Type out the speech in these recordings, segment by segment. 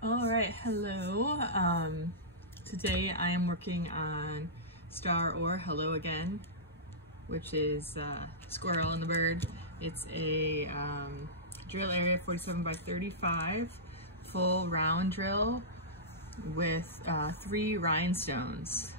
All right, hello. Today I am working on Staroar, Hello Again, which is squirrel and the bird. It's a drill area 47 by 35, full round drill with 3 rhinestones.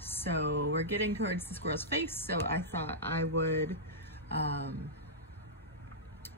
So we're getting towards the squirrel's face, so I thought I would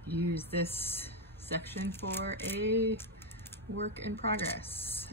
use this section for a work in progress.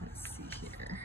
Let's see here.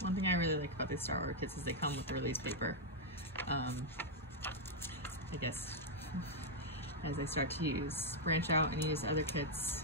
One thing I really like about these Staroar kits is they come with the release paper. I guess as I start to branch out and use other kits,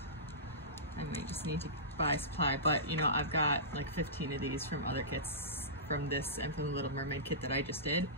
I might just need to buy supply, but you know, I've got like 15 of these from other kits, from this and from the Little Mermaid kit that I just did,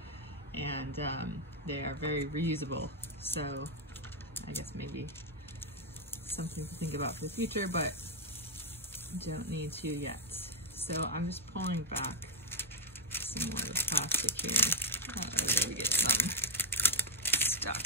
and they are very reusable, so I guess maybe something to think about for the future, but don't need to yet. So I'm just pulling back some more of the plastic here. Oh, there we get some stuck.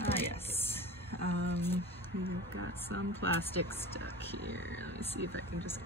Ah, yes. We've got some plastic stuck here. Let me see if I can just...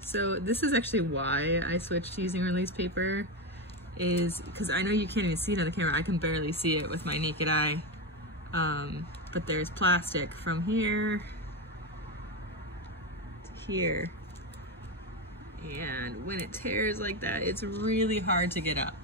So this is actually why I switched to using release paper, is because I know you can't even see it on the camera. I can barely see it with my naked eye. But there's plastic from here to here. And when it tears like that, it's really hard to get up.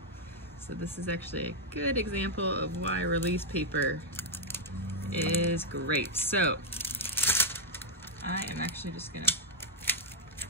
So this is actually a good example of why release paper is great. So I am actually just gonna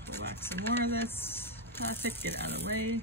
pull back some more of this plastic, get it out of the way.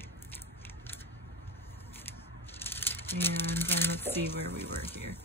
And then let's see where we were here.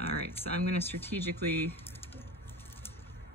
All right, so I'm gonna strategically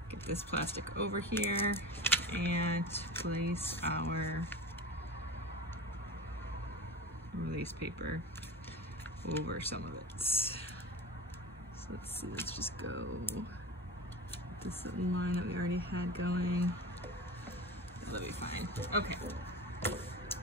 get this plastic over here and place our release paper over some of it. So let's see, let's just go with this little line that we already had going. That'll be fine. Okay.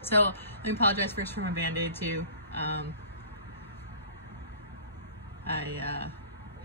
So let me apologize first for my Band-Aid too. I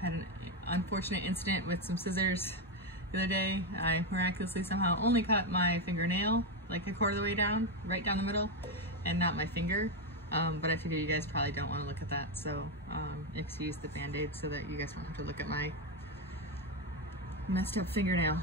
had an unfortunate incident with some scissors the other day. I miraculously somehow only cut my fingernail like a quarter of the way down, right down the middle, and not my finger. But I figure you guys probably don't want to look at that, so excuse the Band-Aid so that you guys won't have to look at my messed up fingernail.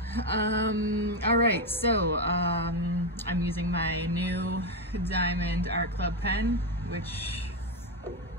All right, so I'm using my new Diamond Art Club pen, which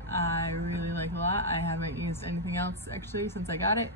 I really like a lot. I haven't used anything else actually since I got it,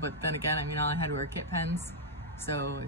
but then again, I mean, all I had were kit pens, so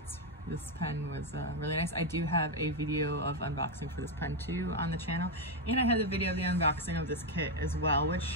this pen was really nice. I do have a video of unboxing for this pen too on the channel, and I have the video of the unboxing of this kit as well, which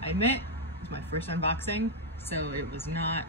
I admit was my first unboxing, so it was not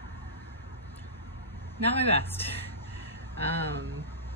my best.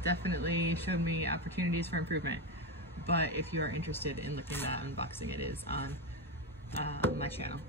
Definitely showed me opportunities for improvement, but if you are interested in looking at that unboxing, it is on my channel.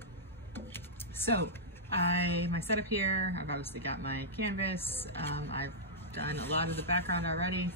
So my setup here, I've obviously got my canvas. I've done a lot of the background already.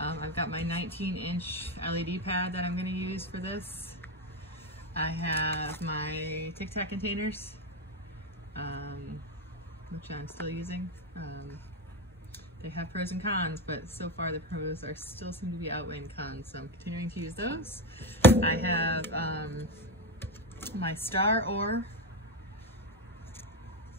I've got my 19-inch LED pad that I'm going to use for this. I have my Tic Tac containers, which I'm still using. They have pros and cons, but so far the pros still seem to be outweighing cons, so I'm continuing to use those. I have my Staroar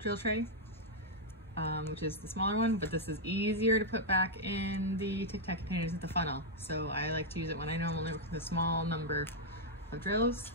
drill tray, which is the smaller one, but this is easier to put back in the Tic Tac containers at the funnel, so I like to use it when I normally work with a small number of drills.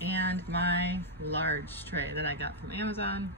And my large tray that I got from Amazon,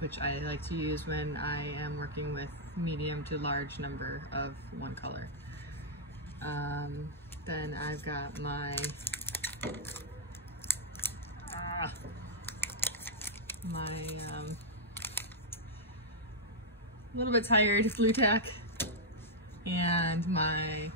which I like to use when I am working with medium to large number of one color. Then I've got my little bit tired blue tack and my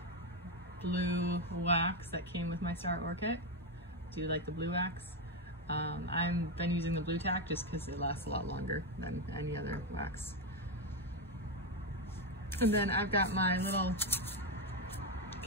blue wax that came with my Staroar kit. Do you like the blue wax? I've been using the blue tack just because it lasts a lot longer than any other wax. And then I've got my little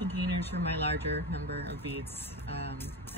containers for my larger number of beads,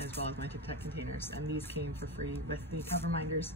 as well as my Tic Tac containers, and these came for free with the cover minders,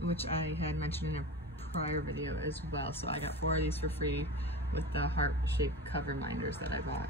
which I had mentioned in a prior video as well. So I got 4 of these for free with the heart-shaped cover minders that I bought.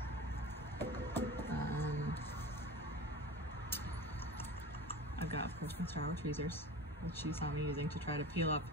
I've got, of course, my Star Wars tweezers, which she saw me using to try to peel up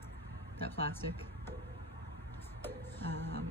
that plastic.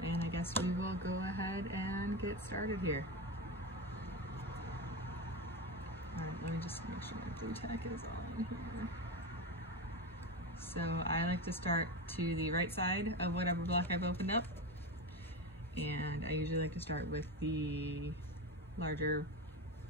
And I guess we will go ahead and get started here. Alright, let me just make sure my blue tack is all in here. So I like to start to the right side of whatever block I've opened up. And I usually like to start with the larger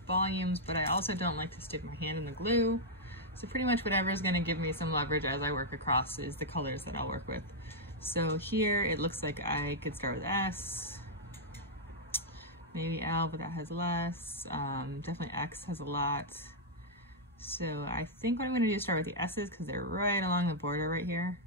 volumes, but I also don't like to stick my hand in the glue. So pretty much whatever is going to give me some leverage as I work across is the colors that I'll work with. So here it looks like I could start with S, maybe L, but that has less. Definitely X has a lot. So I think what I'm going to do is start with the S's because they're right along the border right here.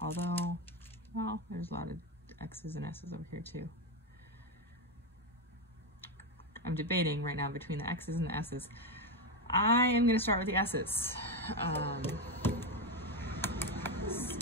Although, well, there's a lot of X's and S's over here too. I'm debating right now between the X's and the S's. I am going to start with the S's. Let's see.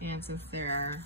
And since there are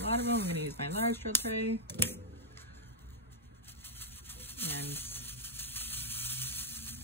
a lot of them, I'm going to use my large drill tray. And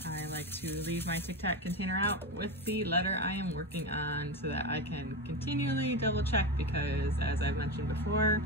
I like to leave my Tic Tac container out with the letter I am working on so that I can continually double check, because as I've mentioned before,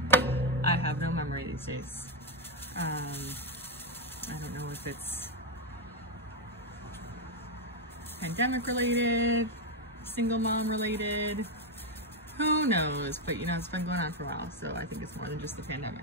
I have no memory these days. I don't know if it's pandemic related, single mom related, who knows, but you know, it's been going on for a while, so I think it's more than just the pandemic.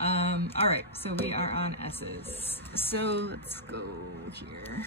All right, so we are on S's. So let's go here.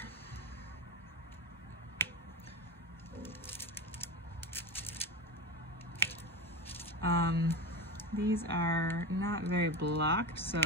These are not very blocked, so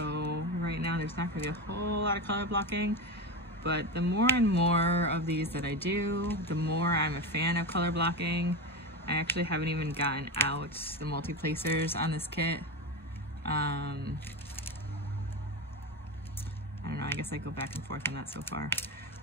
right now there's not going to be a whole lot of color blocking, but the more and more of these that I do, the more I'm a fan of color blocking. I actually haven't even gotten out the multi-placers on this kit. I don't know, I guess I go back and forth on that so far,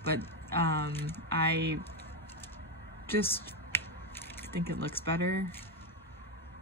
but I just think it looks better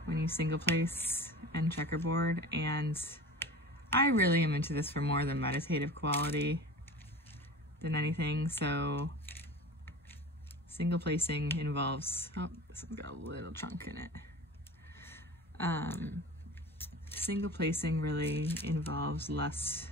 when you single place and checkerboard, and I really am into this for more than meditative quality than anything. So single placing involves, oh, this one's got a little chunk in it. Single placing really involves less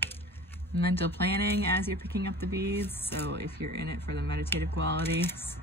mental planning as you're picking up the beads. So if you're in it for the meditative qualities,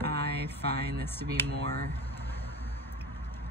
I find this to be more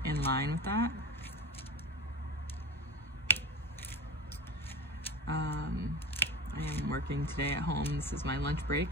in line with that. I am working today at home. This is my lunch break.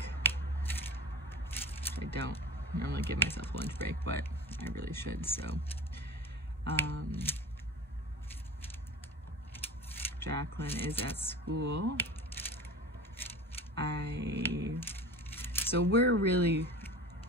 I don't normally give myself a lunch break, but I really should, so. Jacqueline is at school. So we're really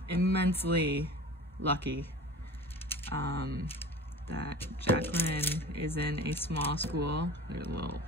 immensely lucky that Jacqueline is in a small school. There's a little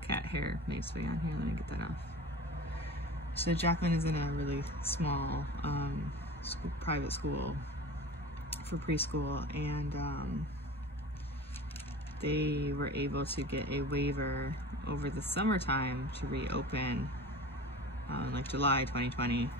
cat hair made its way on here. Let me get that off. So Jacqueline is in a really small private school for preschool, and they were able to get a waiver over the summertime to reopen like July 2020.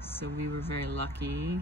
So we were very lucky,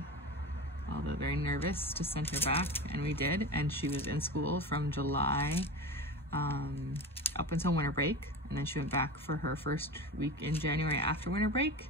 although very nervous, to send her back, and we did, and she was in school from July up until winter break, and then she went back for her first week in January after winter break,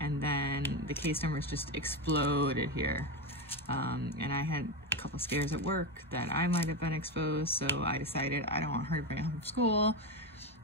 and then the case numbers just exploded here. And I had a couple scares at work that I might have been exposed, so I decided I don't want her to bring it home from school.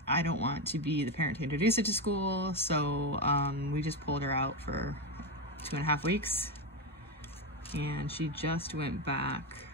I don't want to be the parent to introduce it to school, so we just pulled her out for 2.5 weeks, and she just went back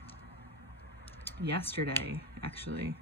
yesterday, actually.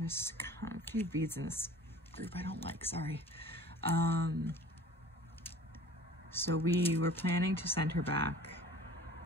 There's kind of a few beads in this group I don't like, sorry. So we were planning to send her back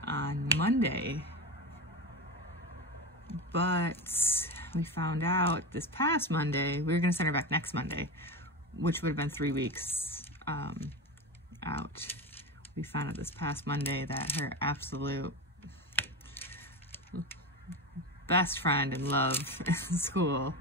on Monday, but we found out this past Monday, we were going to send her back next Monday, which would have been 3 weeks out. We found out this past Monday that her absolute best friend and love in school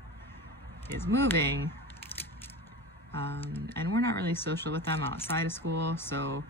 is moving, and we're not really social with them outside of school, so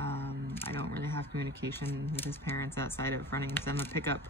I don't really have communication with his parents outside of running into them a pickup.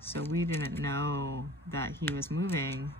So we didn't know that he was moving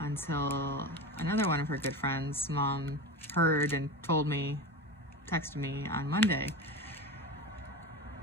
until another one of her good friends' mom heard and told me, texted me on Monday.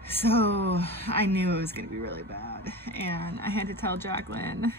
So I knew it was going to be really bad, and I had to tell Jacqueline.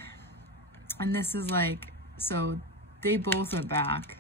And this is like, so they both went back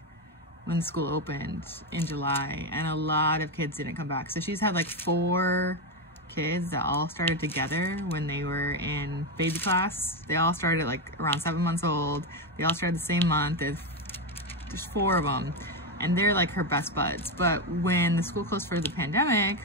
when school opened in July, and a lot of kids didn't come back. So she's had like 4 kids that all started together when they were in baby class. They all started like around 7 months old. They all started the same month. There's 4 of them, and they're like her best buds. But when the school closed for the pandemic,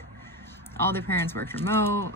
all their parents worked remote,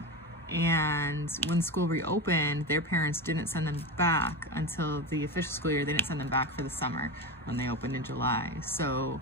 and when school reopened, their parents didn't send them back until the official school year. They didn't send them back for the summer when they opened in July. So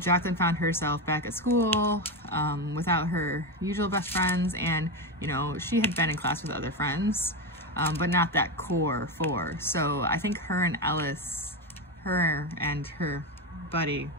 Jacqueline found herself back at school without her usual best friends, and you know, she had been in class with other friends, but not that core 4. So I think her and Ellis, her and her buddy,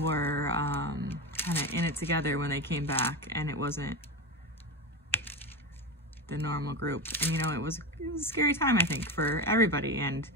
were kind of in it together when they came back, and it wasn't the normal group. And you know, it was a scary time, I think, for everybody. And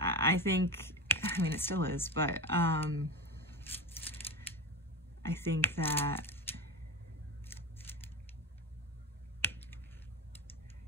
I think, I mean, it still is, but I think that,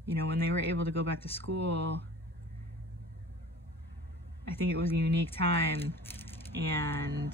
you know, when they were able to go back to school, I think it was a unique time, and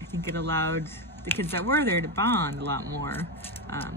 I think it allowed the kids that were there to bond a lot more.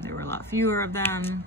There were a lot fewer of them.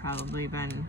Probably been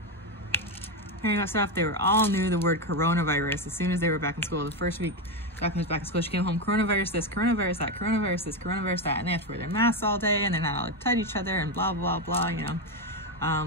hearing about stuff. They were all knew the word coronavirus as soon as they were back in school. The first week Jacqueline was back in school, she came home, coronavirus this, coronavirus that, coronavirus this, coronavirus that, and they have to wear their masks all day, and they're not allowed to touch each other, and blah, blah, blah, you know.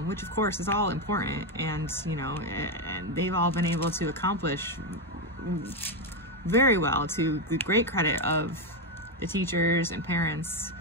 Which of course is all important, and you know, and they've all been able to accomplish very well, to the great credit of the teachers and parents.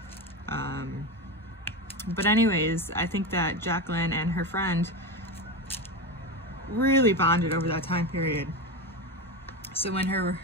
But anyways, I think that Jacqueline and her friend really bonded over that time period. So when her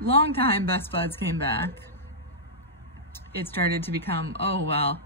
longtime best buds came back, it started to become, oh, well,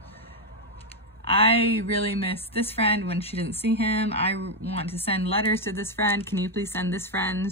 I really miss this friend when she didn't see him. I want to send letters to this friend. Can you please send this friend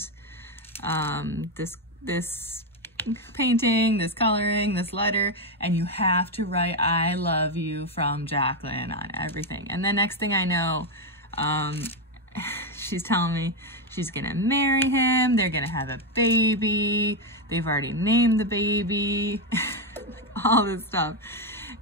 this painting, this coloring, this letter, and you have to write I love you from Jacqueline on everything. And the next thing I know, she's telling me she's gonna marry him, they're gonna have a baby, they've already named the baby, all this stuff.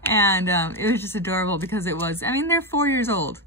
And it was just adorable because it was, I mean, they're 4 years old,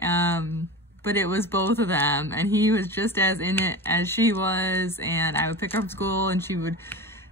but it was both of them, and he was just as in it as she was. And I would pick her up from school, and she would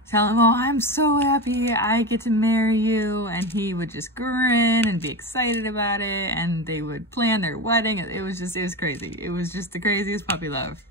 tell him, oh, I'm so happy I get to marry you, and he would just grin and be excited about it, and they would plan their wedding. It was crazy. It was just the craziest puppy love.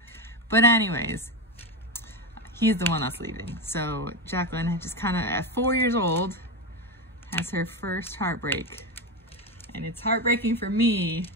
But anyways, he's the one that's leaving. So Jacqueline had just kind of, at 4 years old, has her first heartbreak. And it's heartbreaking for me.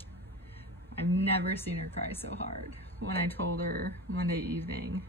I've never seen her cry so hard when I told her Monday evening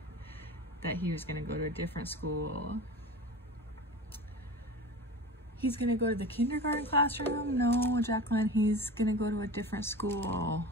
that he was going to go to a different school. He's going to go to the kindergarten classroom? No, Jacqueline, he's going to go to a different school.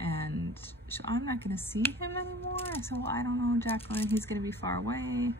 And so I'm not going to see him anymore. I said, well, I don't know, Jacqueline, he's going to be far away.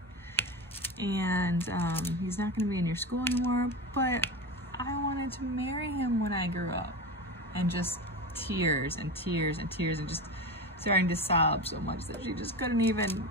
And he's not going to be in your school anymore. But I wanted to marry him when I grew up. And just tears and tears and tears, and just starting to sob so much that she just couldn't even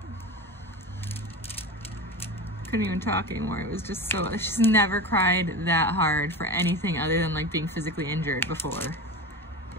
talk anymore. It was just so, she's never cried that hard for anything other than like being physically injured before.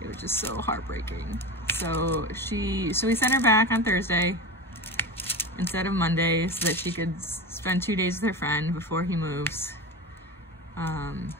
It was just so heartbreaking. So we sent her back on Thursday instead of Monday so that she could spend 2 days with her friend before he moves. And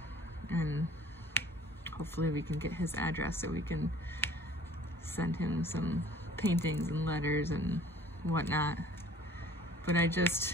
hopefully we can get his address so we can send him some paintings and letters and whatnot. But I just,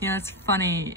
you know, it's funny.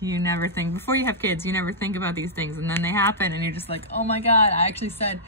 You never think, before you have kids, you never think about these things, and then they happen and you're just like, oh my God. I said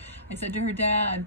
to her dad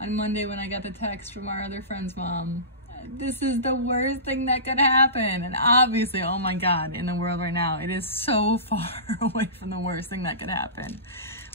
on Monday when I got the text from our other friend's mom, this is the worst thing that could happen. And obviously, oh my God, in the world right now, it is so far away from the worst thing that could happen.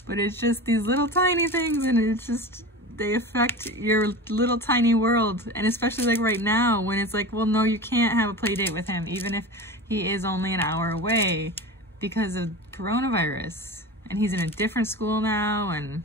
But it's just these little tiny things, and it's just, they affect your little tiny world. And especially like right now when it's like, well, no, you can't have a play date with him, even if he is only an hour away because of coronavirus. And he's in a different school now. And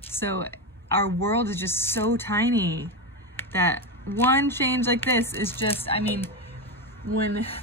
so our world is just so tiny that one change like this is just, I mean,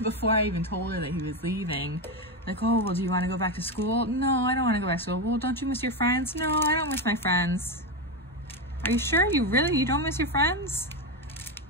before I even told her that he was leaving, like, oh, well, do you want to go back to school? No, I don't want to go back to school. Well, don't you miss your friends? No, I don't miss my friends. Are you sure? You don't miss your friends?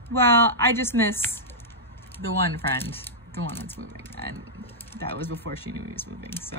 Well, I just miss the one friend, the one that's moving. And that was before she knew he was moving, so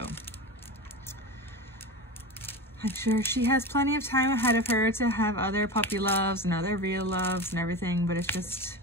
I'm sure she has plenty of time ahead of her to have other puppy loves and other real loves and everything, but it's just,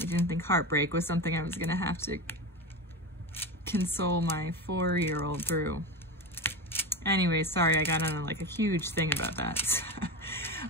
I didn't think heartbreak was something I was gonna have to console my 4-year-old through. Anyway, sorry, I got on like a huge thing about that.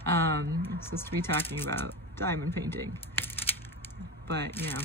I'm supposed to be talking about diamond painting, but you know,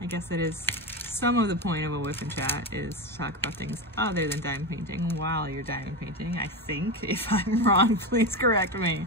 I guess it is some of the point of a WIP and chat is to talk about things other than diamond painting while you're diamond painting, I think. If I'm wrong, please correct me.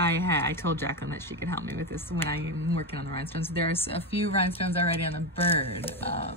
I told Jacqueline that she could help me with this when I'm working on the rhinestones. There's a few rhinestones already on the bird up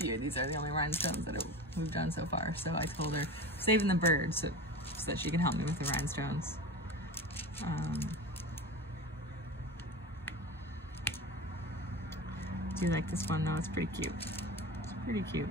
here. These are the only rhinestones that we've done so far. So I told her, saving the bird so that she can help me with the rhinestones. I do like this one though, it's pretty cute. It's pretty cute.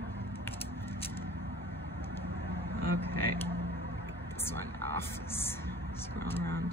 Okay, get this one off. Scroll around.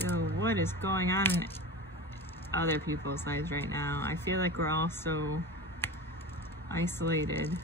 So what is going on in other people's lives right now? I feel like we're all so isolated.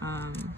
And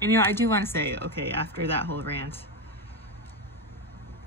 you know, I do want to say, okay, after that whole rant,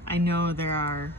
I know there are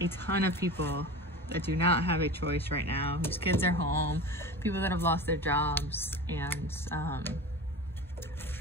a ton of people that do not have a choice right now, whose kids are home, people that have lost their jobs, and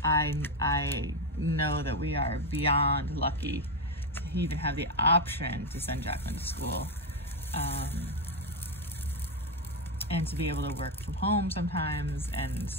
I know that we are beyond lucky to even have the option to send Jacqueline to school, and to be able to work from home sometimes. And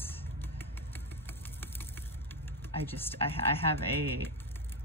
I have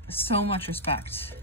so much respect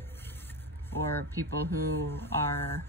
for people who are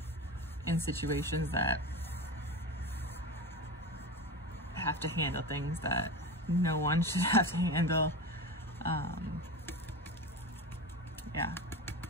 in situations that have to handle things that no one should have to handle. Yeah,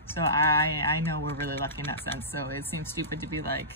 so I know we're really lucky in that sense. So it seems stupid to be like,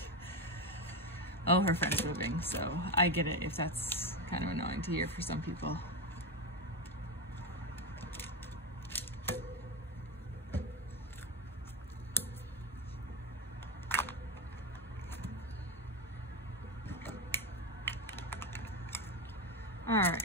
oh, her friend's moving. So I get it if that's kind of annoying to hear for some people. Alright,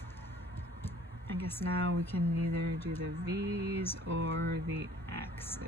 I guess now we can either do the V's or the X's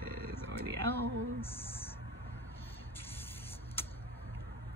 or the L's.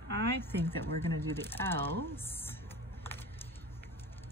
I think that we're going to do the L's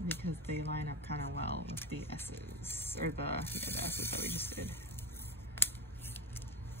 because they line up kind of well with the S's, or the S's that we just did.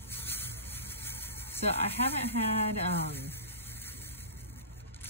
So I haven't had,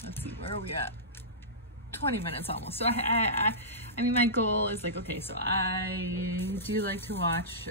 let's see, where are we at? 20 minutes almost. So I mean, my goal is like, okay, so I do like to watch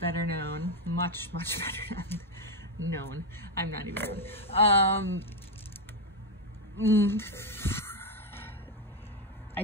better known, much, much better known. I'm not even I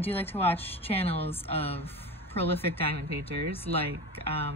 do like to watch channels of prolific diamond painters like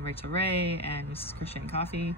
Rachel Ray and Mrs. Christian Coffee,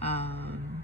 and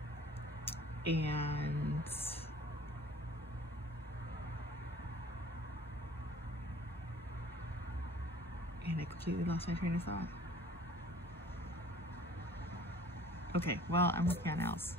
I completely lost my train of thought. Okay, well, I'm working on else.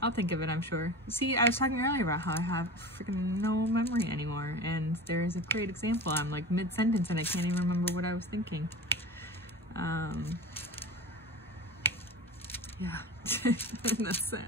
I'll think of it, I'm sure. See, I was talking earlier about how I have freaking no memory anymore, and there's a great example. I'm like mid-sentence and I can't even remember what I was thinking. Yeah, that's sad.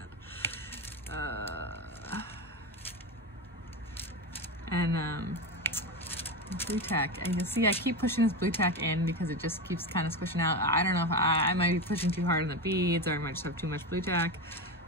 Blue tack. And you'll see I keep pushing this blue tack in because it just keeps kind of squishing out. I don't know if I might be pushing too hard on the beads, or I might just have too much blue tack,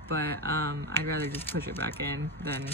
but I'd rather just push it back in than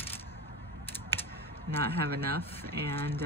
not have enough and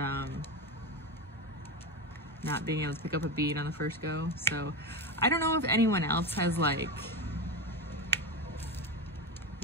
not being able to pick up a bead on the first go. So I don't know if anyone else has like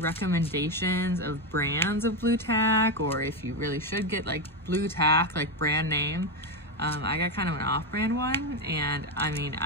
recommendations of brands of blue tack, or if you really should get like blue tack, like brand name. I got kind of an off-brand one, and I mean,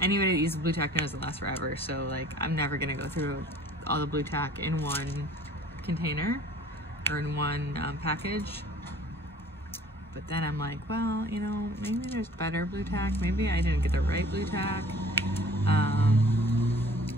anybody that uses blue tack knows it lasts forever, so like I'm never gonna go through all the blue tack in one container or in one package. But then I'm like, well, you know, maybe there's better blue tack, maybe I didn't get the right blue tack.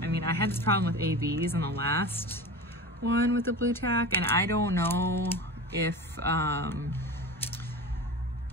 I mean, I had this problem with ABs on the last one with the blue tack, and I don't know if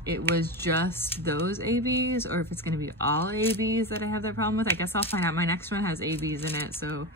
it was just those ABs or if it's going to be all ABs that I have that problem with. I guess I'll find out. My next one has ABs in it, so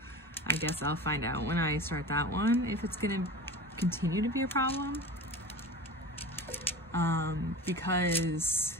I guess I'll find out when I start that one if it's going to continue to be a problem. Because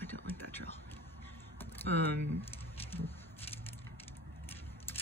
I don't like that drill.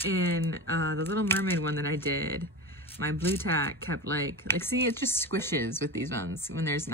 In the Little Mermaid one that I did, my blue tack kept like see, it just squishes with these ones. When there's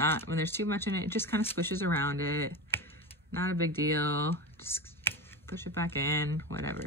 too much in it, it just kind of squishes around it. Not a big deal. Just push it back in, whatever.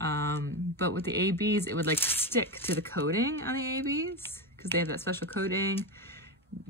But with the ABs, it would like stick to the coating on the ABs because they have that special coating,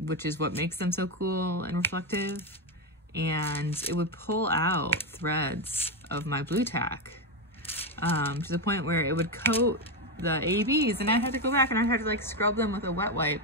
which is what makes them so cool and reflective. And it would pull out threads of my blue tack. To the point where it would coat the ABs, and I had to go back and I had to like scrub them with a wet wipe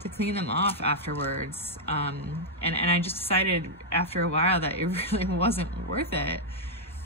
to clean them off afterwards. And I just decided after a while that it really wasn't worth it.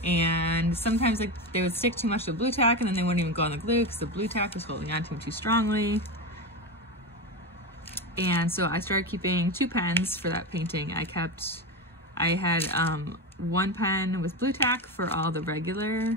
And sometimes like they would stick too much to the blue tack, and then they wouldn't even go on the glue because the blue tack was holding on to them too strongly. And so I started keeping 2 pens for that painting. I had one pen with blue tack for all the regular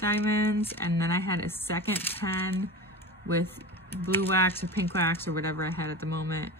diamonds, and then I had a second pen with blue wax or pink wax or whatever I had at the moment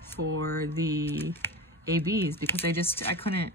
for the ABs, because I couldn't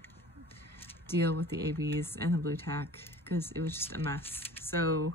deal with the ABs and the blue tack because it was just a mess. So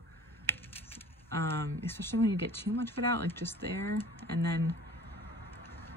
especially when you get too much of it out, like just there, and then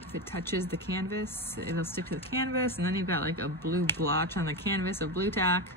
if it touches the canvas, it'll stick to the canvas, and then you've got like a blue blotch on the canvas of blue tack.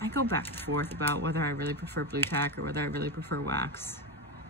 I go back and forth about whether I really prefer blue tack or whether I really prefer wax.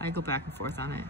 I go back and forth on it.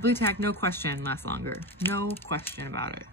Blue tack, no question, lasts longer. No question about it.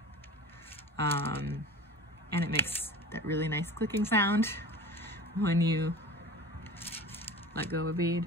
And it makes that really nice clicking sound when you let go of a bead.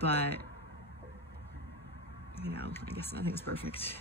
But you know, I guess nothing's perfect.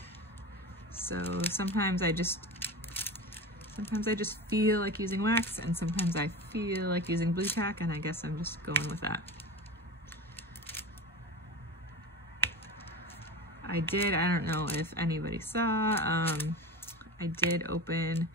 So sometimes I just feel like using wax, and sometimes I feel like using blue tack, and I guess I'm just going with that. I don't know if anybody saw, I did open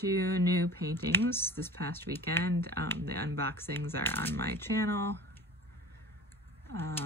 2 new paintings this past weekend. The unboxings are on my channel.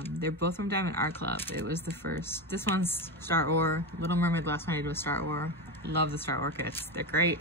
They're both from Diamond Art Club. It was the first. This one's Staroar. Little Mermaid last one I did was Staroar. Love the Staroar kits. They're great.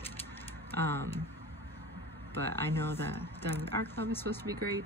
But I know that Diamond Art Club is supposed to be great.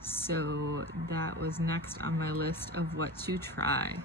So that was next on my list of what to try.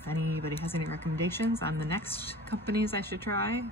If anybody has any recommendations on the next companies I should try,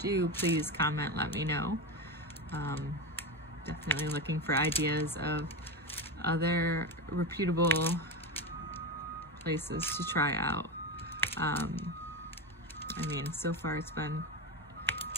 do please comment, let me know. Definitely looking for ideas of other reputable places to try out. I mean, so far it's been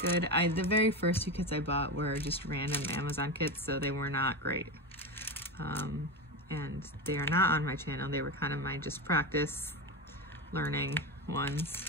good. The very first 2 kits I bought were just random Amazon kits, so they were not great. And they are not on my channel. They were kind of my just practice learning ones.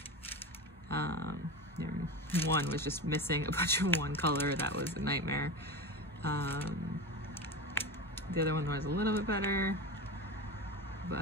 One was just missing a bunch of one color. That was a nightmare. The other one was a little bit better, but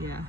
yeah,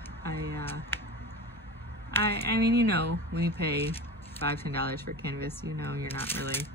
I mean, you know, when you pay $5–10 for canvas, you know you're not really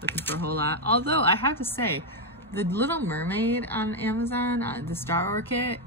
looking for a whole lot. Although I have to say, the Little Mermaid on Amazon, the Staroar kit,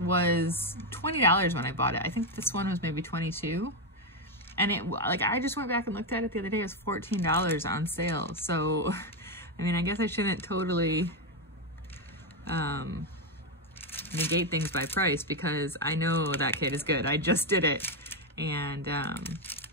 was $20 when I bought it. I think this one was maybe $22. And it, like, I just went back and looked at it the other day. It was $14 on sale. So, I mean, I guess I shouldn't totally negate things by price, because I know that kit is good. I just did it. And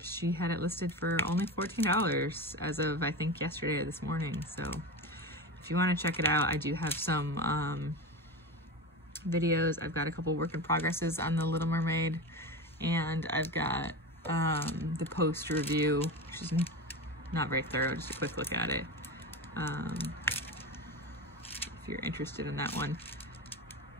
she had it listed for only $14 as of, I think, yesterday or this morning. So, if you want to check it out, I do have some videos. I've got a couple work in progresses on the Little Mermaid, and I've got the post review, which is not very thorough, just a quick look at it. If you're interested in that one,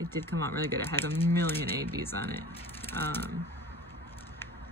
it did come out really good. It has 1 million ABs on it,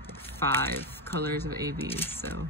like 5 colors of ABs, so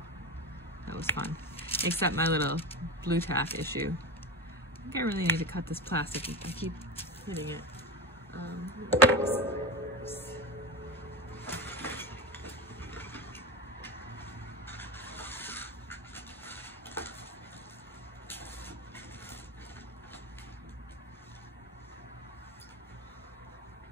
that was fun. Except my little blue tack issue. I think I really need to cut this plastic. I keep hitting it.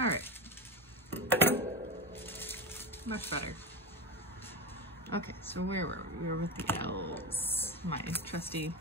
All right, much better. Okay, so where were we? We were with the L's, my trusty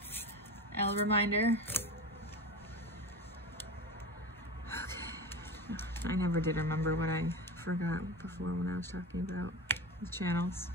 L reminder. Okay, I never did remember what I forgot before when I was talking about the channels.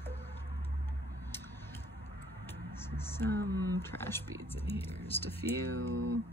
So some trash beads in here, just a few.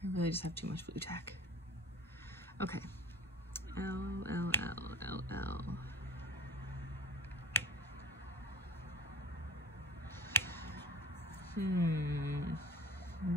I really just have too much blue tack. Okay. L, L, L, L, L.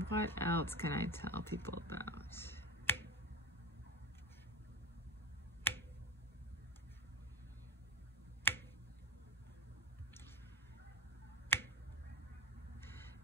What else can I tell people about?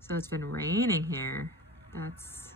So it's been raining here. That's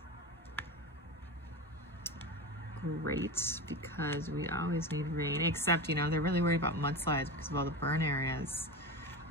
great, because we always need rain, except, you know, they're really worried about mudslides because of all the burn areas.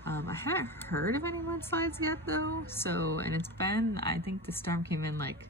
I haven't heard of any mudslides yet though, so, and it's been, I think the storm came in like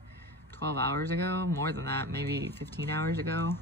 12 hours ago, more than that, maybe 15 hours ago.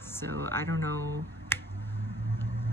So I don't know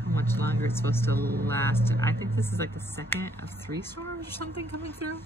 how much longer it's supposed to last. I think this is like the second of 3 storms or something coming through.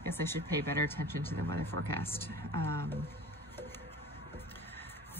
I guess I should pay better attention to the weather forecast.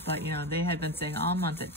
But, you know, they had been saying all month, that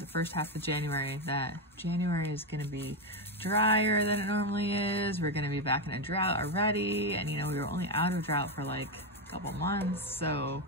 the first half of January, that January is going to be drier than it normally is. We're going to be back in a drought already. And, you know, we were only out of drought for like a couple months. So,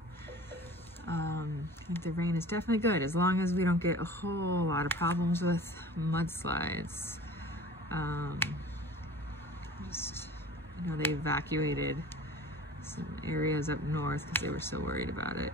I think the rain is definitely good, as long as we don't get a whole lot of problems with mudslides. Just, you know, they evacuated some areas up north because they were so worried about it.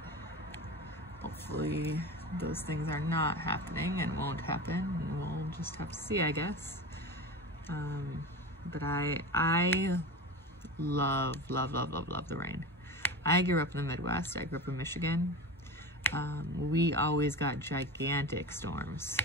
Hopefully those things are not happening and won't happen, and we'll just have to see, I guess. But I love the rain. I grew up in the Midwest. I grew up in Michigan. We always got gigantic storms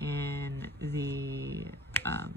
in the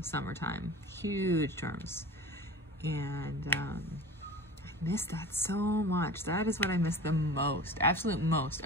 summertime, huge storms. And I miss that so much. That is what I miss the most, absolute most.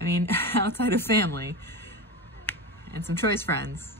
I mean, outside of family and some choice friends.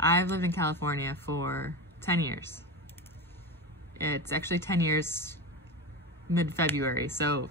I've lived in California for 10 years. It's actually 10 years mid-February, so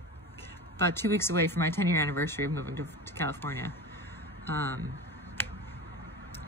about 2 weeks away from my 10-year anniversary of moving to California. And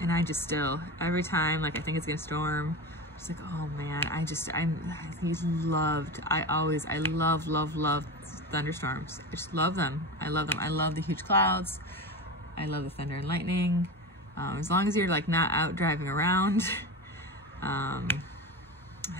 I just still, every time, like, I think it's gonna storm, it's like, oh man, I love thunderstorms. I just love them. I love them. I love the huge clouds. I love the thunder and lightning. As long as you're like not out driving around. I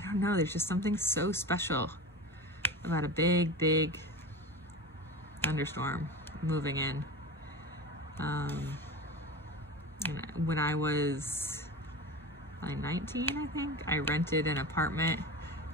don't know, there's just something so special about a big, big thunderstorm moving in. And when I was like 19, I think, I rented an apartment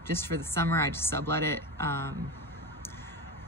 just for the summer. I just sublet it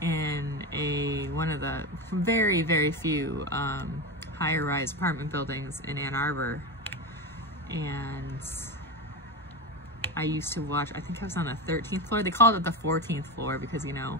in one of the very, very few higher rise apartment buildings in Ann Arbor. And I used to watch, I think I was on the 13th floor. They called it the 14th floor because, you know,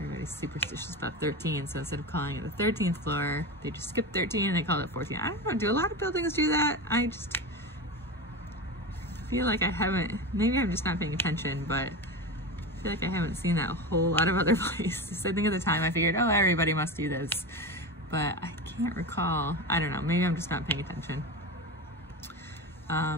everybody's superstitious about 13. So instead of calling it the 13th floor, they just skipped 13 and they called it 14. I don't know, do a lot of buildings do that? I just feel like I haven't, maybe I'm just not paying attention, but I feel like I haven't seen that a whole lot of other places. I think at the time I figured, oh, everybody must do this, but I can't recall. I don't know, maybe I'm just not paying attention.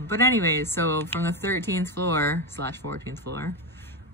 But anyways, so from the 13th floor / 14th floor,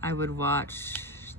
I would watch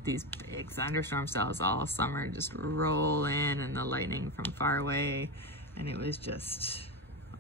these big thunderstorm cells all summer just roll in and the lightning from far away, and it was just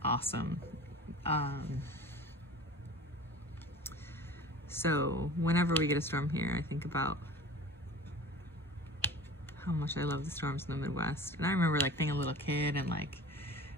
awesome. So whenever we get a storm here, I think about how much I love the storms in the Midwest. And I remember like being a little kid and like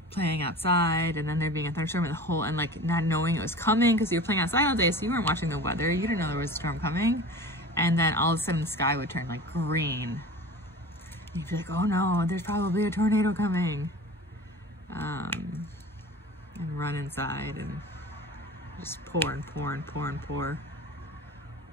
playing outside, and then there being a thunderstorm and like not knowing it was coming because you were playing outside all day, so you weren't watching the weather. You didn't know there was a storm coming. And then all of a sudden the sky would turn like green. And you'd be like, oh no, there's probably a tornado coming. And run inside and just pour and pour and pour and pour.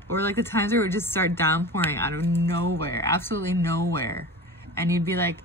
Or like the times where it would just start downpouring out of nowhere, absolutely nowhere. And you'd be like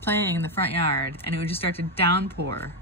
playing in the front yard and it would just start to downpour.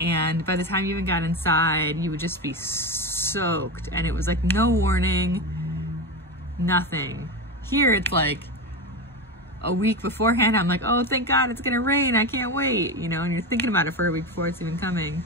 And by the time you even got inside, you would just be soaked. And it was like no warning, nothing. Here it's like a week beforehand, I'm like, oh, thank God it's gonna rain, I can't wait, you know, and you're thinking about it for a week before it's even coming.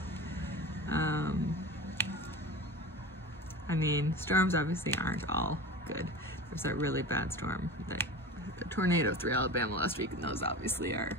I mean, storms obviously aren't all good. There's that really bad storm, the tornado through Alabama last week, and those obviously are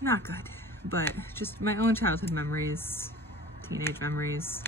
not good. But just my own childhood memories, teenage memories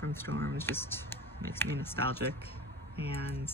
from storms just makes me nostalgic. And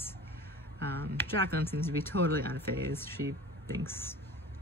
Jacqueline seems to be totally unfazed. She thinks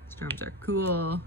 storms are cool.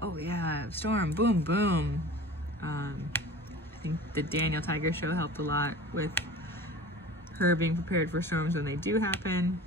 Oh yeah, storm, boom, boom. I think the Daniel Tiger show helped a lot with her being prepared for storms when they do happen.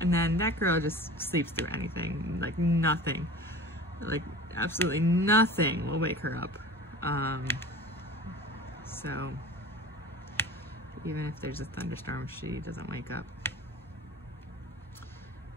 And then that girl just sleeps through anything, like nothing, like absolutely nothing will wake her up. So even if there's a thunderstorm, she doesn't wake up,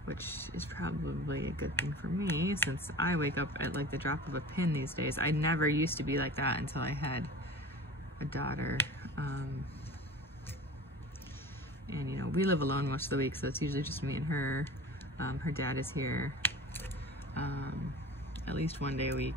which is probably a good thing for me since I wake up at like the drop of a pin these days. I never used to be like that until I had a daughter. And you know, we live alone most of the week, so it's usually just me and her. Her dad is here at least one day a week.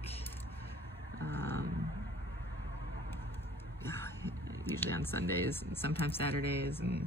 Usually on Sundays and sometimes Saturdays and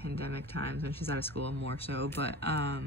pandemic times when she's out of school more so, but I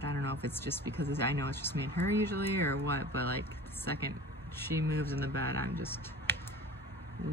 don't know if it's just because I know it's just me and her usually or what, but like the second she moves in the bed, I'm just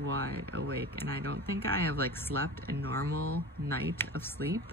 wide awake, and I don't think I have like slept a normal night of sleep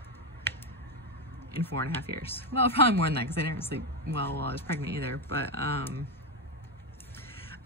in 4.5 years. Well, probably more than that because I didn't sleep well while I was pregnant either, but I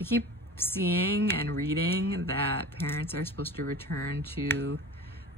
keep seeing and reading that parents are supposed to return to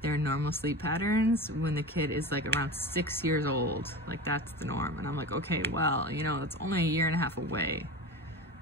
their normal sleep patterns when the kid is like around 6 years old. Like that's the norm. And I'm like, okay, well, you know, it's only 1.5 years away.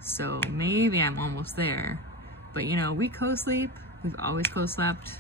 So maybe I'm almost there. But you know, we co-sleep. We've always co-slept.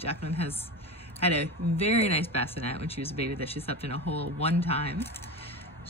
Jacqueline has had a very nice bassinet when she was a baby that she slept in a hole one time.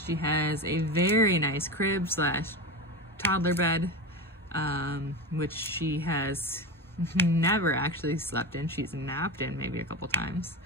She has a very nice crib / toddler bed, which she has never actually slept in. She's napped in maybe a couple times.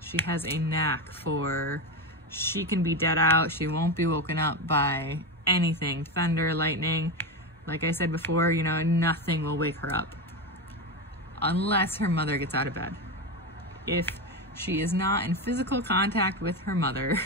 She has a knack for, she can be dead out. She won't be woken up by anything, thunder, lightning. Like I said before, you know, nothing will wake her up unless her mother gets out of bed. If she is not in physical contact with her mother,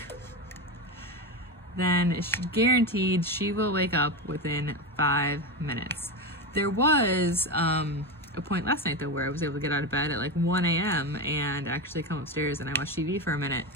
then it's guaranteed she will wake up within 5 minutes. There was a point last night though where I was able to get out of bed at like 1 a.m. and actually come upstairs and I watched TV for a minute.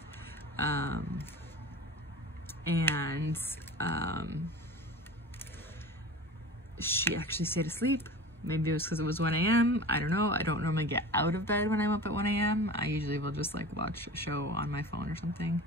She actually stayed asleep. Maybe it was because it was 1 a.m. I don't know. I don't normally get out of bed when I'm up at 1 a.m. I usually will just like watch a show on my phone or something.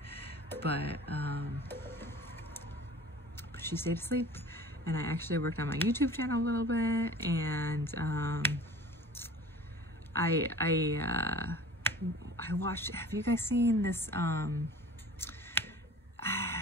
But she stayed asleep. And I actually worked on my YouTube channel a little bit. And I watched, have you guys seen this,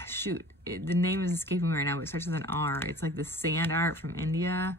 shoot, the name is escaping me right now, but it starts with an R. It's like the sand art from India.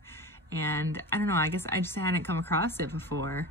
And I don't know, I guess I just hadn't come across it before.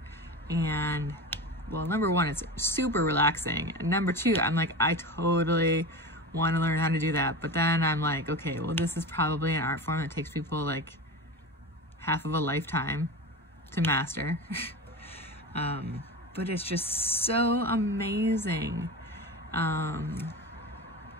And well, number one, it's super relaxing. And number two, I'm like, I totally want to learn how to do that. But then I'm like, okay, well, this is probably an art form that takes people like half of a lifetime to master. But it's just so amazing. I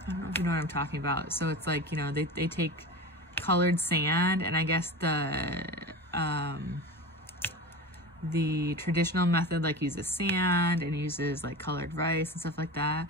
don't know if you know what I'm talking about. So it's like, you know, they take colored sand, and I guess the traditional method like uses sand and uses like colored rice and stuff like that.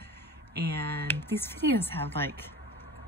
And these videos have like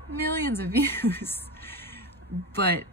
millions of views, but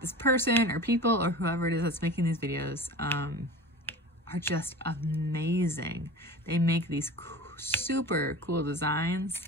this person or people or whoever it is that's making these videos are just amazing. They make these super cool designs,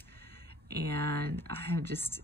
and I just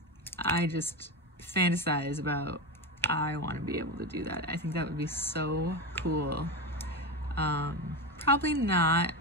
fantasize about, I want to be able to do that. I think that would be so cool. Probably not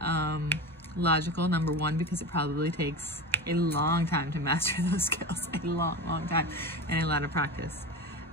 logical, number one, because it probably takes a long time to master those skills, a long time, and a lot of practice.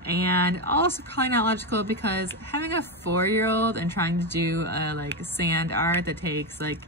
And also probably not logical because having a 4-year-old and trying to do like sand art that takes like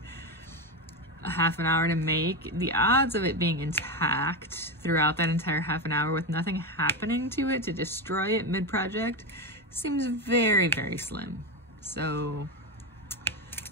a half an hour to make, the odds of it being intact throughout that entire half an hour with nothing happening to it to destroy it mid-project seems very, very slim. So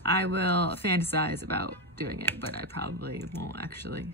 I will fantasize about doing it, but I probably won't actually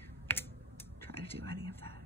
try to do any of that.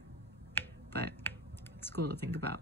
But it's cool to think about.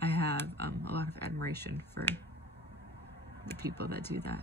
I have a lot of admiration for the people that do that.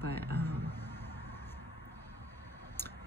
But I'm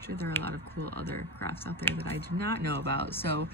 sure there are a lot of cool other crafts out there that I do not know about. So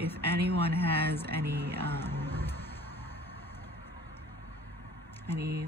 if anyone has any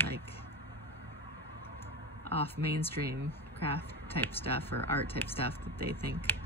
like off mainstream craft type stuff or art type stuff that they think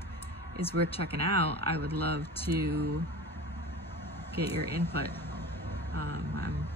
is worth checking out, I would love to get your input. I'm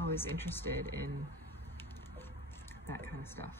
always interested in that kind of stuff.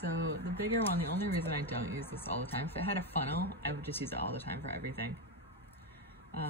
So the bigger one, the only reason I don't use this all the time, if it had a funnel, I would just use it all the time for everything.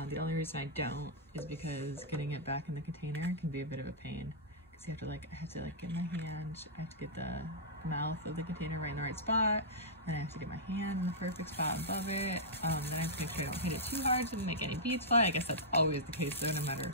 The only reason I don't is because getting it back in the container can be a bit of a pain. Because you have to I have to get my hand, I have to get the mouth of the container right in the right spot, then I have to get my hand in the perfect spot above it, then I have to make sure I don't hit it too hard so I don't make any beads fly. I guess that's always the case though, no matter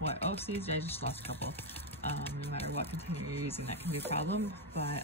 what. Oh, see, I just lost a couple. No matter what container you're using, that can be a problem. But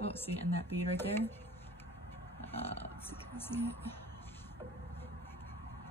oh, see, and that bead right there. Let's see, can I see it?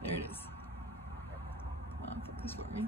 There it is. Come on, focus for me.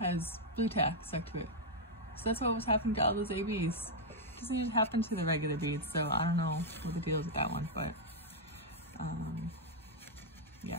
Has blue tack stuck to it. So that's what was happening to all those ABs. Doesn't even happen to the regular beads, so I don't know what the deal is with that one, but yeah.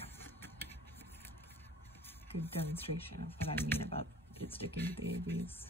Good demonstration of what I mean about it sticking to the ABs.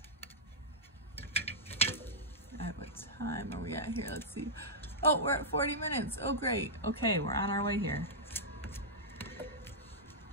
At what time are we at here? Let's see. Oh, we're at 40 minutes. Oh, great. Okay, we're on our way here.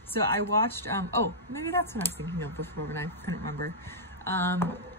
So I watched, oh, maybe that's what I was thinking of before when I couldn't remember.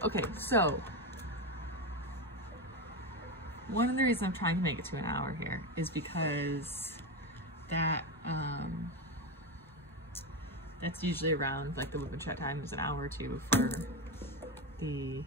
Okay, so one of the reasons I'm trying to make it to an hour here is because that, that's usually around, like, the WIP and chat time is an hour or two for the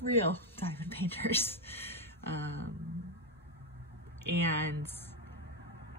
real diamond painters. And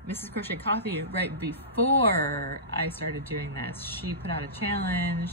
Mrs. Crochet Coffee, right before I started doing this, she put out a challenge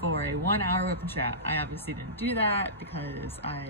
for a 1 hour WIP and chat. I obviously didn't do that because I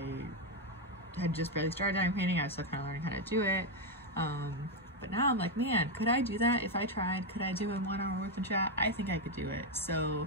had just barely started diamond painting. I was still kind of learning how to do it. But now I'm like, man, could I do that if I tried? Could I do a 1 hour WIP and chat? I think I could do it. So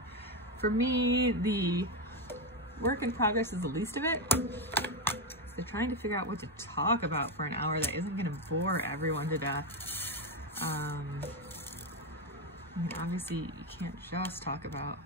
for me, the work in progress is the least of it. So trying to figure out what to talk about for an hour that isn't going to bore everyone to death. I mean, obviously you can't just talk about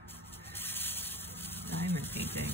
diamond painting.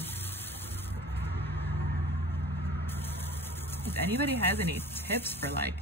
If anybody has any tips for like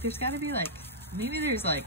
there's got to be like, maybe there's like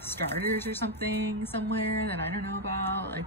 starters or something somewhere that I don't know about, like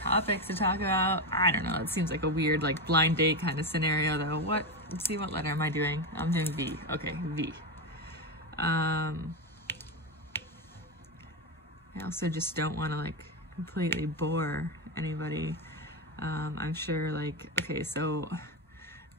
topics to talk about. I don't know. It seems like a weird like blind date kind of scenario though. What? Let's see, what letter am I doing? I'm doing V. Okay, V. I also just don't want to like completely bore anybody. I'm sure like, okay, so I'm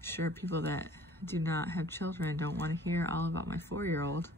sure people that do not have children don't want to hear all about my 4-year-old,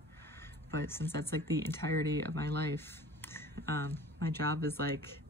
but since that's like the entirety of my life, my job is like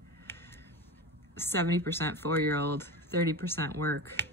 70% 4-year-old, 30% work.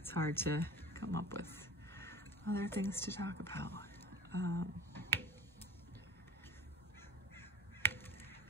It's hard to come up with other things to talk about.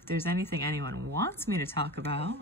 If there's anything anyone wants me to talk about,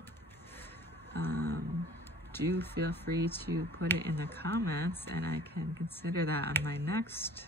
do feel free to put it in the comments and I can consider that on my next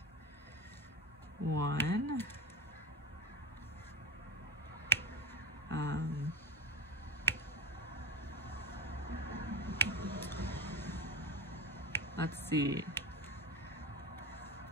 one. Let's see.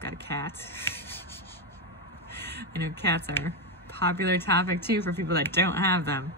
Got a cat. I know cats are a popular topic too for people that don't have them.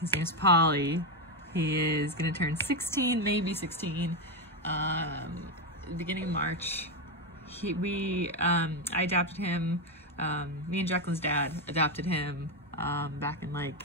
His name's Polly. He is gonna turn 16, maybe 16, beginning of March. I adopted him. Me and Jacqueline's dad adopted him back in like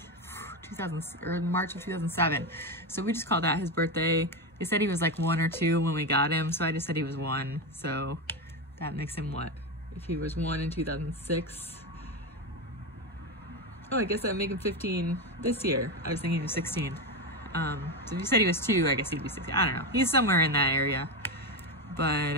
March of 2007. So we just called that his birthday. They said he was like 1 or 2 when we got him, so I just said he was 1. So that makes him what? If he was 1 in 2006. Oh, I guess that would make him 15 this year. I was thinking he was 16. So if you said he was 2, I guess he'd be 16. I don't know. He's somewhere in that area. But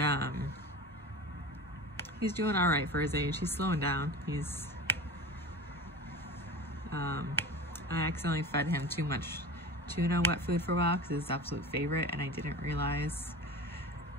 he's doing all right for his age. He's slowing down. He's I accidentally fed him too much tuna wet food for a while because it's his absolute favorite, and I didn't realize,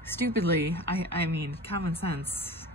stupidly, I mean, common sense,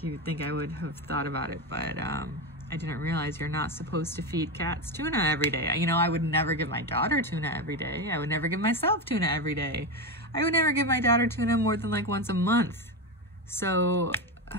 you would think I would have thought about it, but I didn't realize you're not supposed to feed cats tuna every day. You know, I would never give my daughter tuna every day. I would never give myself tuna every day. I would never give my daughter tuna more than like once a month. So,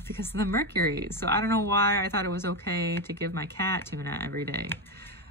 because of the mercury. So I don't know why I thought it was okay to give my cat tuna every day.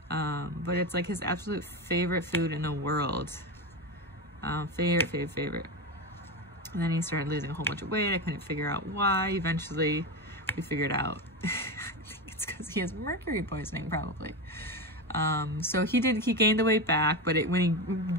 But it's like his absolute favorite food in the world. Favorite. And then he started losing a whole bunch of weight. I couldn't figure out why. Eventually, we figured out it's because he has mercury poisoning, probably. So he gained the weight back, but when he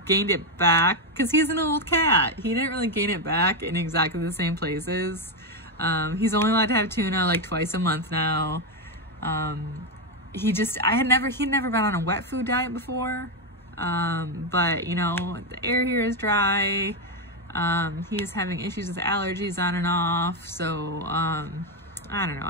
gained it back, because he's an old cat, he didn't really gain it back in exactly the same places. He's only allowed to have tuna like twice a month now. He'd never been on a wet food diet before. But you know, the air here is dry. He's having issues with allergies on and off. So, I don't know.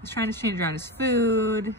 He's trying to change around his food.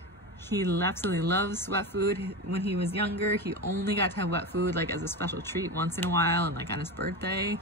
He absolutely loves wet food. When he was younger, he only got to have wet food like as a special treat once in a while and like on his birthday.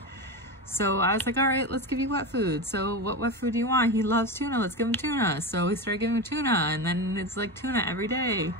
So I was like, all right, let's give you wet food. So what wet food do you want? He loves tuna. Let's give him tuna. So we started giving him tuna, and then it's like tuna every day.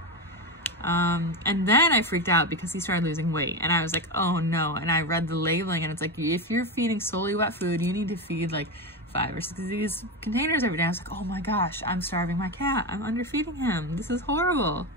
And then I freaked out because he started losing weight, and I was like, oh no. And I read the labeling, and it's like, if you're feeding solely wet food, you need to feed like 5 or 6 of these containers every day. I was like, oh my gosh, I'm starving my cat. I'm underfeeding him. This is horrible.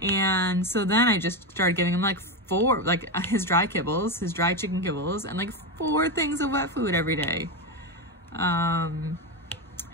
And so then I just started giving him like 4, like his dry kibbles, his dry chicken kibbles, and like 4 things of wet food every day. And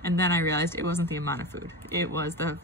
then I realized it wasn't the amount of food. It was the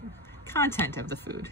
content of the food.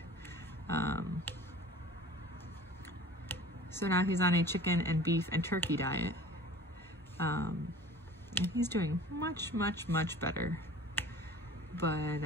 So now he's on a chicken and beef and turkey diet. And he's doing much, much, much better. But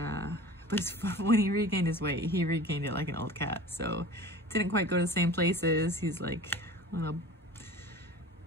it's fun. When he regained his weight, he regained it like an old cat. So didn't quite go to the same places. He's like, well,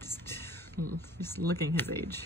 just looking his age.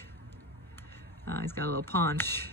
He's got a little paunch.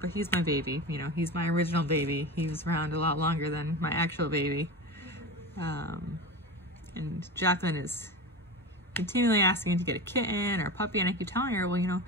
But he's my baby, you know, he's my original baby. He was around a lot longer than my actual baby. And Jacqueline is continually asking to get a kitten or a puppy, and I keep telling her, well, you know,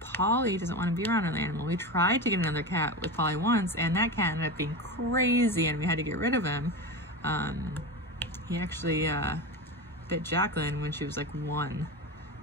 Polly doesn't want to be around an animal. We tried to get another cat with Polly once, and that cat ended up being crazy, and we had to get rid of him. He actually bit Jacqueline when she was like 1,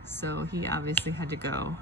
so he obviously had to go.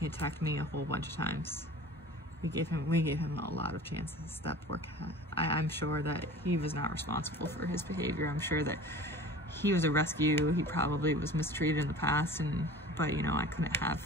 He attacked me a whole bunch of times. We gave him a lot of chances, that poor cat. I'm sure that he was not responsible for his behavior. I'm sure that he was a rescue. He probably was mistreated in the past, but you know, I couldn't have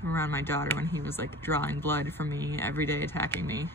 him around my daughter when he was like drawing blood from me every day, attacking me.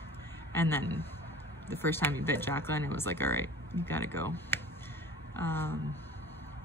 And then the first time he bit Jacqueline, it was like, all right, you gotta go.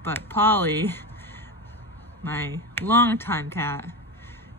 But Polly, my longtime cat,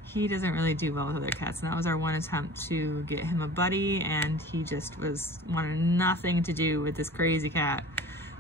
he doesn't really do well with other cats, and that was our one attempt to get him a buddy, and he just wanted nothing to do with this crazy cat,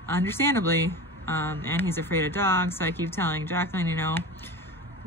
understandably. And he's afraid of dogs, so I keep telling Jacqueline, you know,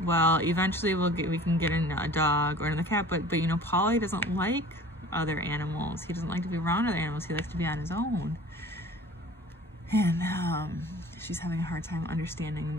well, eventually we can get a dog or another cat, but you know, Polly doesn't like other animals. He doesn't like to be around other animals. He likes to be on his own. And she's having a hard time understanding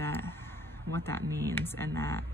what that means, and that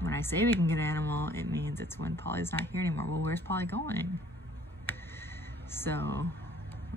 when I say we can get an animal, it means it's when Polly's not here anymore. Well, where's Polly going? So,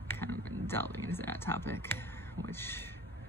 kind of delving into that topic, which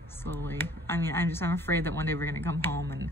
slowly, I mean, I'm afraid that one day we're gonna come home and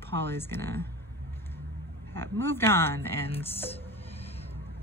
Polly's gonna have moved on, and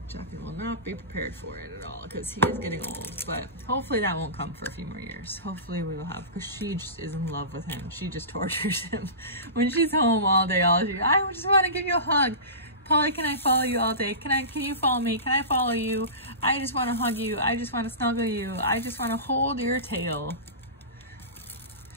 Jacqueline will not be prepared for it at all, because he is getting old. But hopefully that won't come for a few more years. Hopefully we will have, because she just is in love with him. She just tortures him when she's home all day. I just want to give you a hug. Polly, can I follow you all day? Can you follow me? Can I follow you? I just want to hug you. I just want to snuggle you. I just want to hold your tail.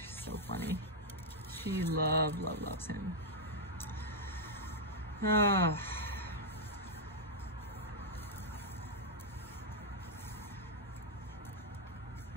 She's so funny. She loves him.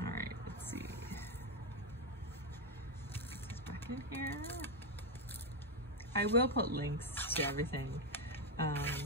Alright, let's see. Put this back in here. I will put links to everything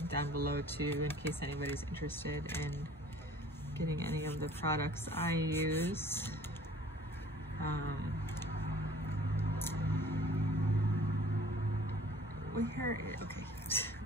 down below too, in case anybody's interested in getting any of the products I use. Okay,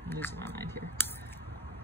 I'm losing my mind here.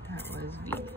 That was WIP.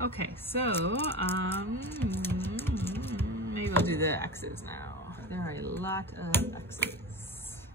Okay, so maybe I'll do the X's now. There are a lot of X's.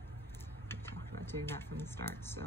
We talked about doing that from the start, so.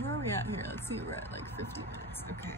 Where are we at here? Let's see, we're at like 50 minutes. Okay.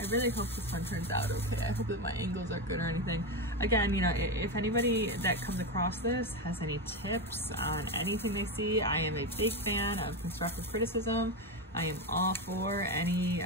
I really hope this one turns out okay. I hope that my angles are good or anything. Again, you know, if anybody that comes across this has any tips on anything they see, I am a big fan of constructive criticism. I am all for any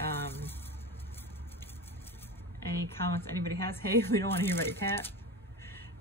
comments anybody has. Hey, we don't want to hear about your cat.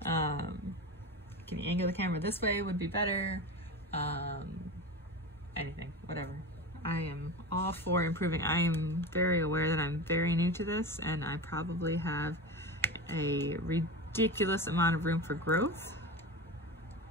Can you angle the camera this way would be better. anything, whatever. I am all for improving. I am very aware that I'm very new to this and I probably have a ridiculous amount of room for growth.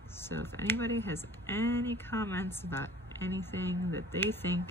So if anybody has any comments about anything that they think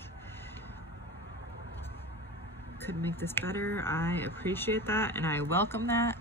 could make this better, I appreciate that and I welcome that.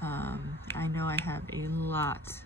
I know I have a lot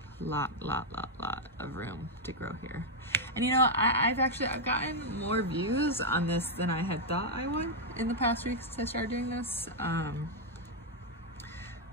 of room to grow here. And you know, I've gotten more views on this than I had thought I would in the past week since I started doing this,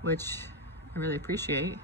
which I really appreciate.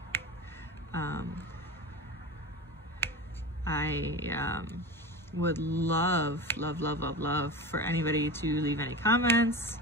I would love for anybody to leave any comments,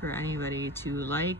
for anybody to like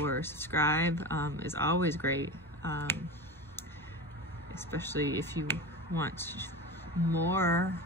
or subscribe is always great, especially if you want more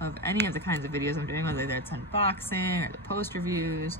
of any of the kinds of videos I'm doing, whether it's unboxing or the post reviews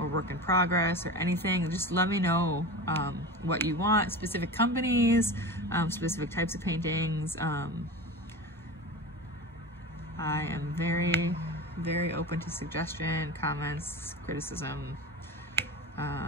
or work in progress or anything. Just let me know what you want, specific companies, specific types of paintings. I am very open to suggestion, comments, criticism. I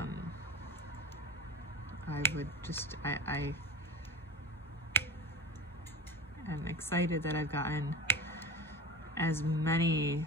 am excited that I've gotten as many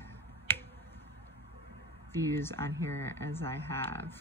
views on here as I have.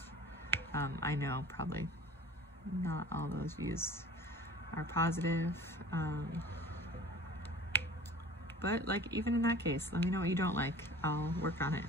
I know probably not all those views are positive. But like, even in that case, let me know what you don't like. I'll work on it.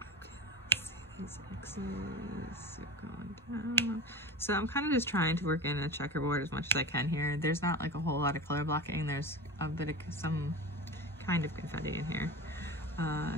Okay, let's see these X's are going down. So I'm kind of just trying to work in a checkerboard as much as I can here. There's not like a whole lot of color blocking. There's a bit of some kind of confetti in here.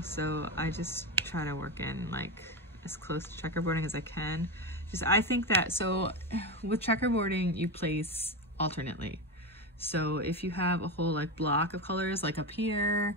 So I just try to work in like as close to checkerboarding as I can. I think that, so with checkerboarding, you place alternately. So if you have a whole like block of colors, like up here,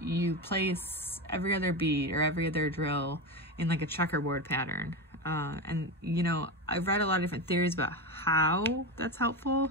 you place every other bead or every other drill in like a checkerboard pattern. And you know, I've read a lot of different theories about how that's helpful.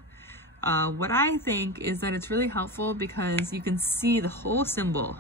What I think is that it's really helpful because you can see the whole symbol.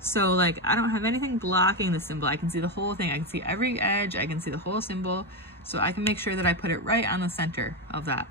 So like, I don't have anything blocking the symbol. I can see the whole thing. I can see every edge. I can see the whole symbol. So I can make sure that I put it right on the center of that.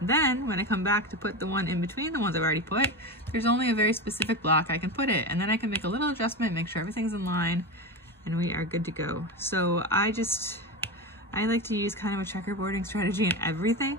Then when I come back to put the one in between the ones I've already put, there's only a very specific block I can put it. And then I can make a little adjustment, make sure everything's in line, and we are good to go. So I like to use kind of a checkerboarding strategy in everything.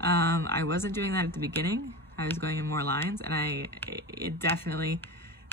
I wasn't doing that at the beginning. I was going in more lines, and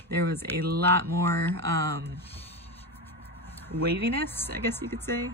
there was a lot more waviness, I guess you could say.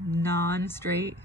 Non-straight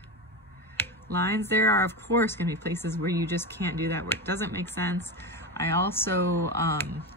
lines. There are, of course, going to be places where you just can't do that, where it doesn't make sense. I also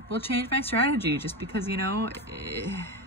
will change my strategy just because, you know,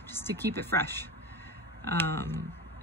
just to keep it fresh.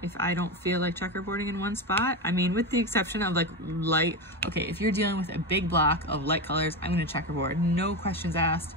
If I don't feel like checkerboarding in one spot, I mean, with the exception of like light, okay, if you're dealing with a big block of light colors, I'm going to checkerboard, no questions asked.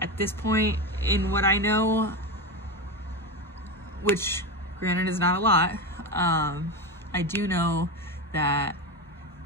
At this point in what I know, which granted is not a lot, I do know that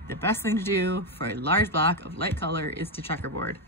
the best thing to do for a large block of light color is to checkerboard.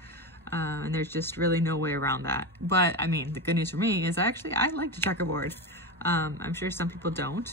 And there's just really no way around that. But I mean, the good news for me is I like to checkerboard. I'm sure some people don't,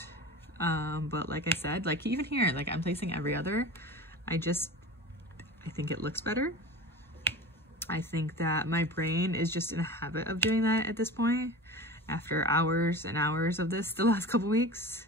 but like I said, like even here, like I'm placing every other. I think it looks better. I think that my brain is just in a habit of doing that at this point, after hours and hours of this the last couple weeks.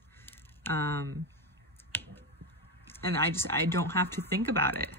And I don't have to think about it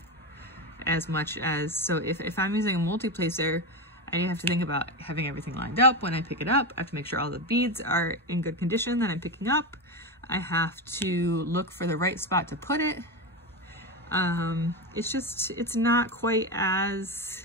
as much as, so if I'm using a multi-placer, I have to think about having everything lined up. When I pick it up, I have to make sure all the beads are in good condition that I'm picking up. I have to look for the right spot to put it. It's not quite as,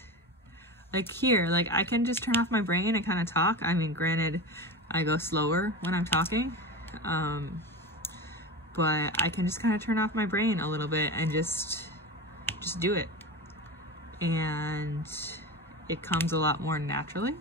like here, like I can just turn off my brain and kind of talk. I mean, granted, I go slower when I'm talking, but I can just kind of turn off my brain a little bit and just just do it. And it comes a lot more naturally.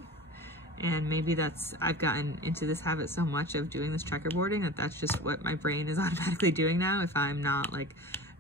And maybe that's, I've gotten into this habit so much of doing this checkerboarding that that's just what my brain is automatically doing now, if I'm not like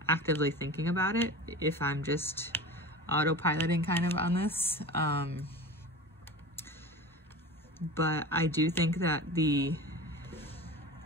actively thinking about it, if I'm just autopiloting kind of on this. But I do think that the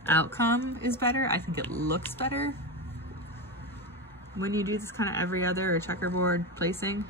outcome is better. I think it looks better when you do this kind of every other or checkerboard placing.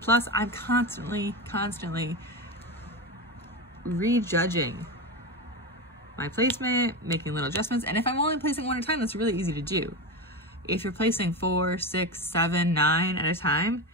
Plus I'm constantly rejudging my placement, making little adjustments. And if I'm only placing one at a time, that's really easy to do. If you're placing 4, 6, 7, 9 at a time,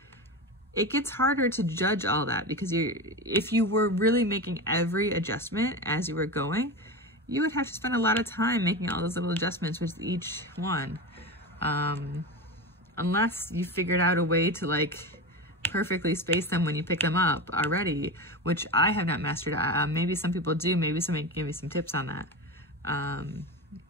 it gets harder to judge all that, because if you were really making every adjustment as you were going, you would have to spend a lot of time making all those little adjustments with each one. Unless you figured out a way to like perfectly space them when you pick them up already, which I have not mastered. Maybe some people do, maybe somebody can give me some tips on that.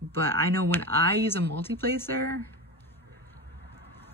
But I know when I use a multi-placer,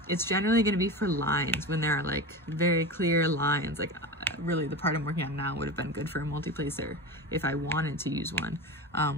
it's generally going to be for lines, when there are like very clear lines. Like really the part I'm working on now would have been good for a multi-placer if I wanted to use one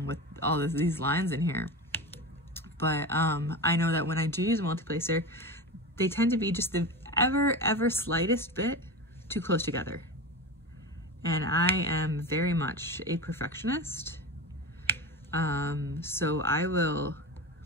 with all of these lines in here. But I know that when I do use a multi-placer, they tend to be just the ever slightest bit too close together. And I am very much a perfectionist. So I will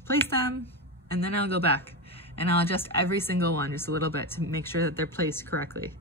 place them and then I'll go back and I'll adjust every single one just a little bit to make sure that they're placed correctly,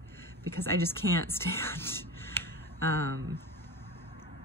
because I just can't stand.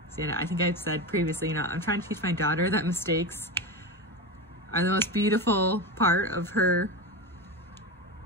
So, I think I've said previously, I'm trying to teach my daughter that mistakes are the most beautiful part of her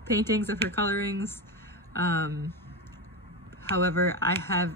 paintings, of her colorings. However, I have,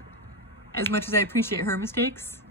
as much as I appreciate her mistakes,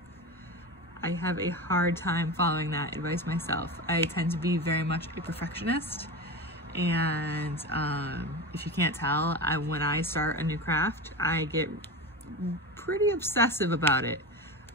I have a hard time following that advice myself. I tend to be very much a perfectionist, and if you can't tell, when I start a new craft, I get pretty obsessive about it.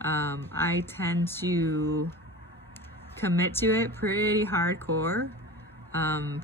I tend to commit to it pretty hardcore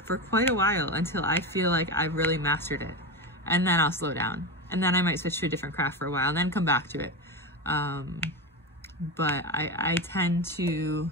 for quite a while until I feel like I've really mastered it, and then I'll slow down, and then I might switch to a different craft for a while and then come back to it. But I tend to,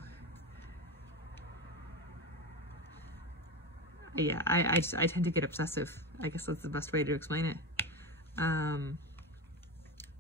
yeah, I tend to get obsessive. I guess that's the best way to explain it.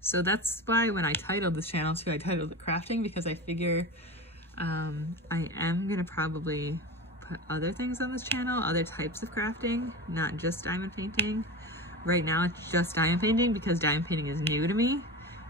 So that's why when I titled this channel too, I titled it Crafting, because I figure I am gonna probably put other things on this channel, other types of crafting, not just diamond painting. Right now it's just diamond painting because diamond painting is new to me.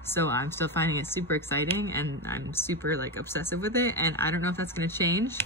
So I'm still finding it super exciting and I'm super like obsessive with it, and I don't know if that's gonna change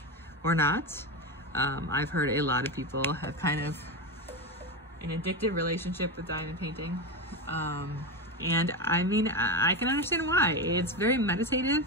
or not. I've heard a lot of people have kind of an addictive relationship with diamond painting. And I mean, I can understand why. It's very meditative.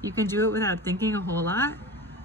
You can do it without thinking a whole lot.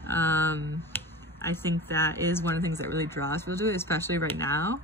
I think that is one of the things that really draws people to it, especially right now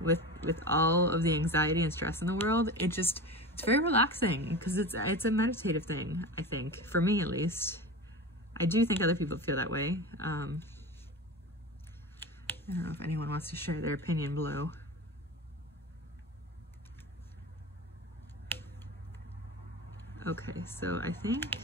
with all of the anxiety and stress in the world. It's very relaxing because it's a meditative thing, I think, for me at least. I do think other people feel that way. I don't know if anyone wants to share their opinion below. Okay, so I think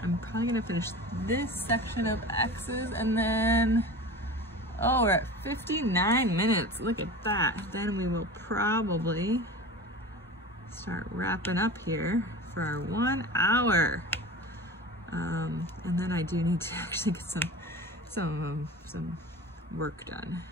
I'm probably gonna finish this section of X's and then, oh, we're at 59 minutes. Look at that. Then we will probably start wrapping up here for our 1 hour. And then I do need to actually get some work done,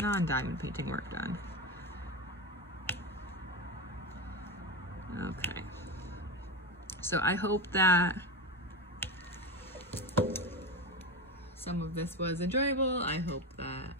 non-diamond painting work done. Okay, so I hope that some of this was enjoyable. I hope that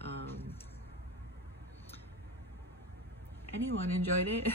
anyone enjoyed it.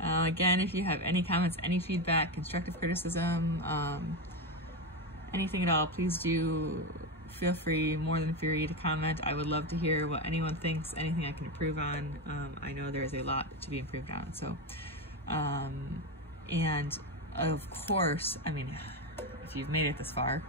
Again, if you have any comments, any feedback, constructive criticism, anything at all, please do feel free, more than free, to comment. I would love to hear what anyone thinks, anything I can improve on. I know there is a lot to be improved on, so and of course, I mean, if you've made it this far.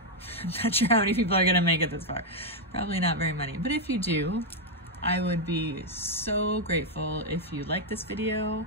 I'm not sure how many people are gonna make it this far. Probably not very many, but if you do, I would be so grateful if you like this video,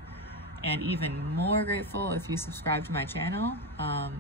and even more grateful if you subscribe to my channel,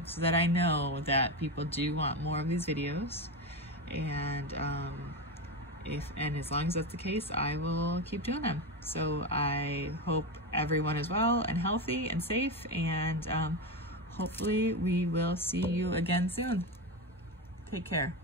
so that I know that people do want more of these videos. And as long as that's the case, I will keep doing them. So I hope everyone is well and healthy and safe, and hopefully we will see you again soon. Take care.